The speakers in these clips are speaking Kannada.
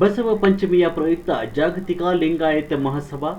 ಬಸವ ಪಂಚಮಿಯ ಪ್ರಯುಕ್ತ ಜಾಗತಿಕ ಲಿಂಗಾಯತ ಮಹಾಸಭಾ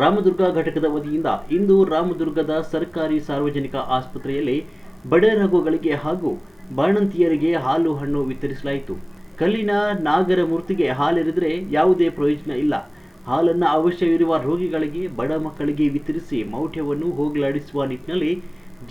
ರಾಮದುರ್ಗ ಘಟಕದ ವತಿಯಿಂದ ಇಂದು ರಾಮದುರ್ಗದ ಸರ್ಕಾರಿ ಸಾರ್ವಜನಿಕ ಆಸ್ಪತ್ರೆಯಲ್ಲಿ ಬಡ ರೋಗಿಗಳಿಗೆ ಹಾಗೂ ಬಾಣಂತಿಯರಿಗೆ ಹಾಲು ಹಣ್ಣು ವಿತರಿಸಲಾಯಿತು. ಕಲ್ಲಿನ ನಾಗರಮೂರ್ತಿಗೆ ಹಾಲೆರೆದರೆ ಯಾವುದೇ ಪ್ರಯೋಜನ ಇಲ್ಲ. ಹಾಲನ್ನು ಅವಶ್ಯವಿರುವ ರೋಗಿಗಳಿಗೆ, ಬಡ ಮಕ್ಕಳಿಗೆ ವಿತರಿಸಿ ಮೌಢ್ಯವನ್ನು ಹೋಗಲಾಡಿಸುವ ನಿಟ್ಟಿನಲ್ಲಿ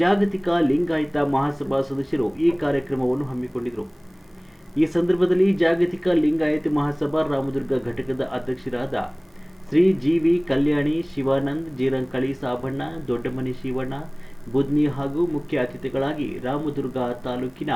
ಜಾಗತಿಕ ಲಿಂಗಾಯತ ಮಹಾಸಭಾ ಸದಸ್ಯರು ಈ ಕಾರ್ಯಕ್ರಮವನ್ನು ಹಮ್ಮಿಕೊಂಡಿದ್ದರು. ಈ ಸಂದರ್ಭದಲ್ಲಿ ಜಾಗತಿಕ ಲಿಂಗಾಯತ ಮಹಾಸಭಾ ರಾಮದುರ್ಗ ಘಟಕದ ಅಧ್ಯಕ್ಷರಾದ ಶ್ರೀ ಜಿ.ವಿ. ಕಲ್ಯಾಣಿ, ಶಿವಾನಂದ್, ಜೀರಂಕಳಿ ಸಾಬಣ್ಣ, ದೊಡ್ಡಮನಿ ಶಿವಣ್ಣ, ಬುದ್ನಿ ಹಾಗೂ ಮುಖ್ಯ ಅತಿಥಿಗಳಾಗಿ ರಾಮದುರ್ಗ ತಾಲೂಕಿನ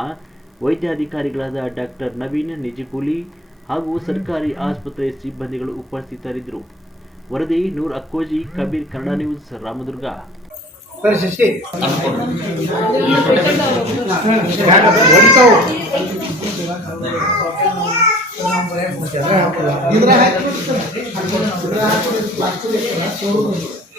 ವೈದ್ಯಾಧಿಕಾರಿಗಳಾದ ಡಾಕ್ಟರ್ ನವೀನ್ ನಿಜಿಗೂಲಿ ಹಾಗೂ ಸರ್ಕಾರಿ ಆಸ್ಪತ್ರೆ ಸಿಬ್ಬಂದಿಗಳು ಉಪಸ್ಥಿತರಿದ್ದರು. ವರದಿ ನೂರ್ ಅಕ್ಕೋಜಿ, ಕಬೀರ್, ಕನ್ನಡ ನ್ಯೂಸ್, ರಾಮದುರ್ಗ.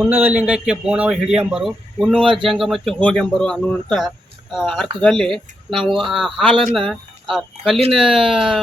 ಉನ್ನತ ಲಿಂಗಕ್ಕೆ ಬೋಣವ ಹಿಡಿಯಂಬರು, ಉಣ್ಣುವ ಜಂಗಮಕ್ಕೆ ಹೋಗೆಂಬರು ಅನ್ನುವಂಥ ಅರ್ಥದಲ್ಲಿ ನಾವು ಆ ಹಾಲನ್ನು ಕಲ್ಲಿನ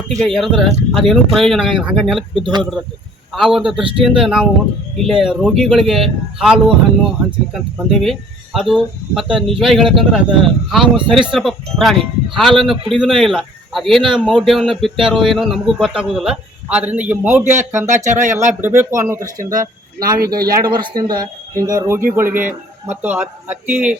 ಒಟ್ಟಿಗೆ ಎರೆದ್ರೆ ಅದೇನೂ ಪ್ರಯೋಜನ ಆಗಂಗಿಲ್ಲ, ಹಂಗೆ ನೆಲಕ್ಕೆ ಬಿದ್ದು ಹೋಗಿಬಿಡ್ತೈತಿ. ಆ ಒಂದು ದೃಷ್ಟಿಯಿಂದ ನಾವು ಇಲ್ಲೇ ರೋಗಿಗಳಿಗೆ ಹಾಲು ಹಣ್ಣು ಹಂಚಲಿಕ್ಕಂತ ಬಂದೇವಿ. ಅದು ಮತ್ತು ನಿಜವಾಗಿ ಹೇಳಕ್ಕಂದ್ರೆ ಅದು ಹಾವು ಸರೀಸೃಪ ಪ್ರಾಣಿ, ಹಾಲನ್ನು ಕುಡಿದೂ ಇಲ್ಲ. ಅದೇನು ಮೌಢ್ಯವನ್ನು ಬಿತ್ತಾರೋ ಏನೋ ನಮಗೂ ಗೊತ್ತಾಗೋದಿಲ್ಲ. ಆದ್ದರಿಂದ ಈ ಮೌಢ್ಯ ಕಂದಾಚಾರ ಎಲ್ಲ ಬಿಡಬೇಕು ಅನ್ನೋ ದೃಷ್ಟಿಯಿಂದ ನಾವೀಗ 2 ವರ್ಷದಿಂದ ಹಿಂಗೆ ರೋಗಿಗಳಿಗೆ ಮತ್ತು ಅತಿ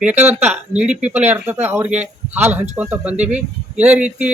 ಬೇಕಾದಂಥ ನೀಡಿ ಪೀಪಲ್ ಇರ್ತದೆ ಅವ್ರಿಗೆ ಹಾಲು ಹಂಚ್ಕೊತ ಬಂದೀವಿ. ಇದೇ ರೀತಿ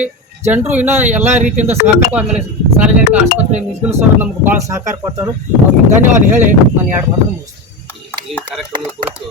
ಜನರು ಇನ್ನೂ ಎಲ್ಲ ರೀತಿಯಿಂದ ಸಹಕಾರ, ಆಮೇಲೆ ಸಾರ್ವಜನಿಕ ಆಸ್ಪತ್ರೆ ನಿಜ್ಗುಲ್ ಸರ್ ನಮ್ಗೆ ಭಾಳ ಸಹಕಾರ ಕೊಡ್ತಾರೆ. ಅವ್ರಿಗೆ ಧನ್ಯವಾದ ಹೇಳಿ ನಾನು 2 ಮಾತು ಮುಗಿಸ್ತೀನಿ. ಈ ಕಾರ್ಯಕ್ರಮದ ಕುರಿತು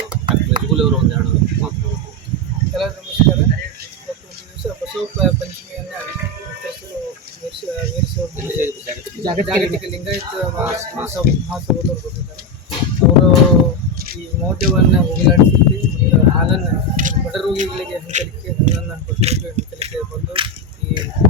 ನಿಜ್ಗುಲ್ ಅವರು ಒಂದೆರಡು ಮಾತು. ಎಲ್ಲ ನಮಸ್ಕಾರ. ಇವತ್ತು ದಿವಸ ಬಸವ ಪಂಚಮಿಯನ್ನು ಜಾಗತಿಕ ಲಿಂಗಾಯತ ಮಹಾಸಭಾದವರು ಬಂದಿದ್ದಾರೆ. ಅವರು ಈ ಮೌಢ್ಯವನ್ನು ಹೋಗಲಾಡಿಸಿದ್ದು ಮತ್ತು ಹಾಲನ್ನು ಬಡ ರೋಗಿಗಳಿಗೆ ಹಂಚಲಿಕ್ಕೆ, ಹಾಲನ್ನು ಹಂಚಲಿಕ್ಕೆ ಬಂದು ಈ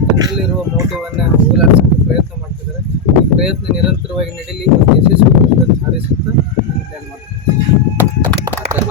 ಜನರಲ್ಲಿರುವ ಮೌಢ್ಯವನ್ನು ಹೋಗಲಾಡಿಸೋಕ್ಕೆ ಪ್ರಯತ್ನ ಮಾಡ್ತಿದ್ದಾರೆ. ಈ ಪ್ರಯತ್ನ ನಿರಂತರವಾಗಿ ನಡೀಲಿ ಮತ್ತು ಯಶಸ್ವಿಗೊಳಿಸಲು ಅಂತ ಹಾರೈಸುತ್ತಾ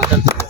ಮಾತಾಡ್ತಾರೆ.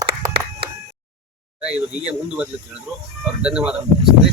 ಇದು ಹೀಗೆ ಮುಂದುವರಲಿಕ್ಕೆ ಹೇಳಿದ್ರು, ಅವ್ರಿಗೆ ಧನ್ಯವಾದ ತಿಳಿಸಿದೆ.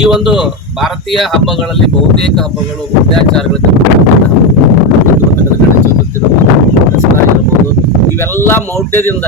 ಈ ಒಂದು ಭಾರತೀಯ ಹಬ್ಬಗಳಲ್ಲಿ ಬಹುತೇಕ ಹಬ್ಬಗಳು ಮೌಢ್ಯಾಚಾರಗಳಿಗೆ ಗಣೇಶ ಚತುರ್ಥಿ ಇರಬಹುದು, ದಸರಾ ಇರಬಹುದು, ಇವೆಲ್ಲ ಮೌಢ್ಯದಿಂದ,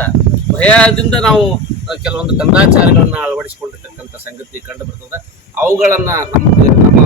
ಭಯದಿಂದ ನಾವು ಕೆಲವೊಂದು ಕಂದಾಚಾರಗಳನ್ನು ಅಳವಡಿಸಿಕೊಂಡಿರ್ತಕ್ಕಂಥ ಸಂಗತಿ ಕಂಡು ಬರ್ತದೆ. ಅವುಗಳನ್ನು ನಮ್ಮ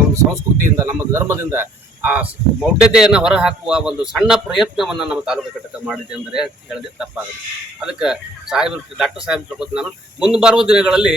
ಒಂದು ಸಂಸ್ಕೃತಿಯಿಂದ, ನಮ್ಮ ಧರ್ಮದಿಂದ ಆ ಮೌಢ್ಯತೆಯನ್ನು ಹೊರಹಾಕುವ ಒಂದು ಸಣ್ಣ ಪ್ರಯತ್ನವನ್ನು ನಮ್ಮ ತಾಲೂಕು ಘಟಕ ಮಾಡಿದೆ ಅಂದರೆ ಹೇಳಿದ್ರೆ ತಪ್ಪಾಗುತ್ತೆ. ಅದಕ್ಕೆ ಡಾಕ್ಟರ್ ಸಾಹೇಬ್ ತಿಳ್ಕೊತೀನಿ ನಾನು. ಮುಂದೆ ಬರುವ ದಿನಗಳಲ್ಲಿ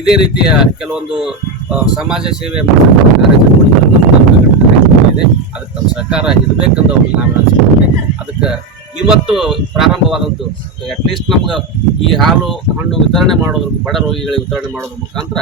ಇದೇ ರೀತಿಯ ಕೆಲವೊಂದು ಸಮಾಜ ಸೇವೆ ಮಾಡತಕ್ಕಂಥ ಕಾರ್ಯಕ್ರಮಗಳು ನಮ್ಮ ತಾಲೂಕು ಘಟಕ ಇದೆ. ಅದಕ್ಕೆ ನಮ್ಮ ಸರ್ಕಾರ ಇರಬೇಕಂತ ಅವ್ರಿಗೆ ನಾವು ಅನಿಸ್ಕೊಳ್ತೇವೆ. ಅದಕ್ಕೆ ಇವತ್ತು ಪ್ರಾರಂಭವಾದದ್ದು ಅಟ್ಲೀಸ್ಟ್ ನಮ್ಗೆ ಈ ಹಾಲು ಹಣ್ಣು ವಿತರಣೆ ಮಾಡೋದ್ರ, ಬಡ ರೋಗಿಗಳಿಗೆ ವಿತರಣೆ ಮಾಡೋದ್ರ ಮುಖಾಂತರ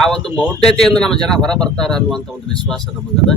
ಆ ಒಂದು ಮೌಢ್ಯತೆಯಿಂದ ನಮ್ಮ ಜನ ಹೊರ ಬರ್ತಾರೆ ಅನ್ನುವಂಥ ಒಂದು ವಿಶ್ವಾಸ ನಮಗದ.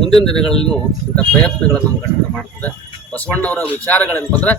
ಮುಂದಿನ ದಿನಗಳಲ್ಲೂ ಇಂಥ ಪ್ರಯತ್ನಗಳನ್ನು ನಮ್ಮ ಘಟಕ ಮಾಡ್ತದೆ. ಬಸವಣ್ಣವರ ವಿಚಾರಗಳೇನಂದ್ರೆ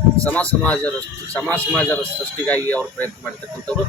ಸಮಾಜದ ಸೃಷ್ಟಿಗಾಗಿ ಅವರು ಪ್ರಯತ್ನ ಮಾಡಿರ್ತಕ್ಕಂಥವ್ರು.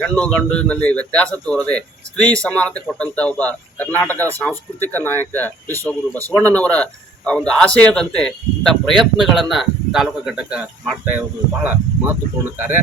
ಹೆಣ್ಣು ಗಂಡಿನಲ್ಲಿ ವ್ಯತ್ಯಾಸ ತೋರದೆ ಸ್ತ್ರೀ ಸಮಾನತೆ ಕೊಟ್ಟಂಥ ಒಬ್ಬ ಕರ್ನಾಟಕದ ಸಾಂಸ್ಕೃತಿಕ ನಾಯಕ ವಿಶ್ವಗುರು ಬಸವಣ್ಣನವರ ಒಂದು ಆಶಯದಂತೆ ಇಂಥ ಪ್ರಯತ್ನಗಳನ್ನು ತಾಲೂಕು ಘಟಕ ಮಾಡ್ತಾ ಇರೋದು ಬಹಳ ಮಹತ್ವಪೂರ್ಣ ಕಾರ್ಯ.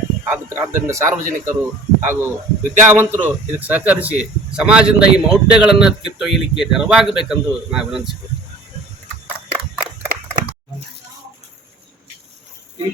ಆದ್ದರಿಂದ ಸಾರ್ವಜನಿಕರು ಹಾಗೂ ವಿದ್ಯಾವಂತರು ಇದಕ್ಕೆ ಸಹಕರಿಸಿ ಸಮಾಜದಿಂದ ಈ ಮೌಢ್ಯಗಳನ್ನು ಕಿತ್ತೊಯ್ಯಲಿಕ್ಕೆ ನೆರವಾಗಬೇಕೆಂದು ನಾವು ವಿನಂತಿಸಿಕೊಳ್ತೀವಿ. ಇಲ್ಲಿ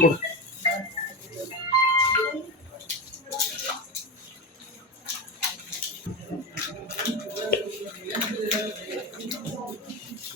ಕೊಡು.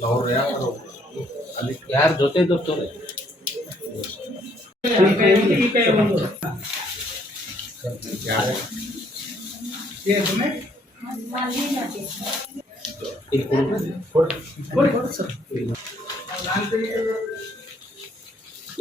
ಅವ್ರು ಯಾರು ಅಲ್ಲಿ ಯಾರ ಜೊತೆ ಇದ್ದವ್ರೆ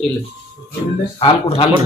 ಇಲ್ಲಿ ಹಾಲು ಕೊಡು ಹಾಲು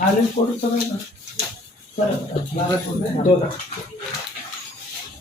ಹಾಲಿನ ಕೊಡ್ರಿ ಸರ್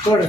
ಕೊಡ್ರಿ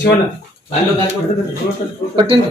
ಶಿವನ ಕಟ್ಟಿನ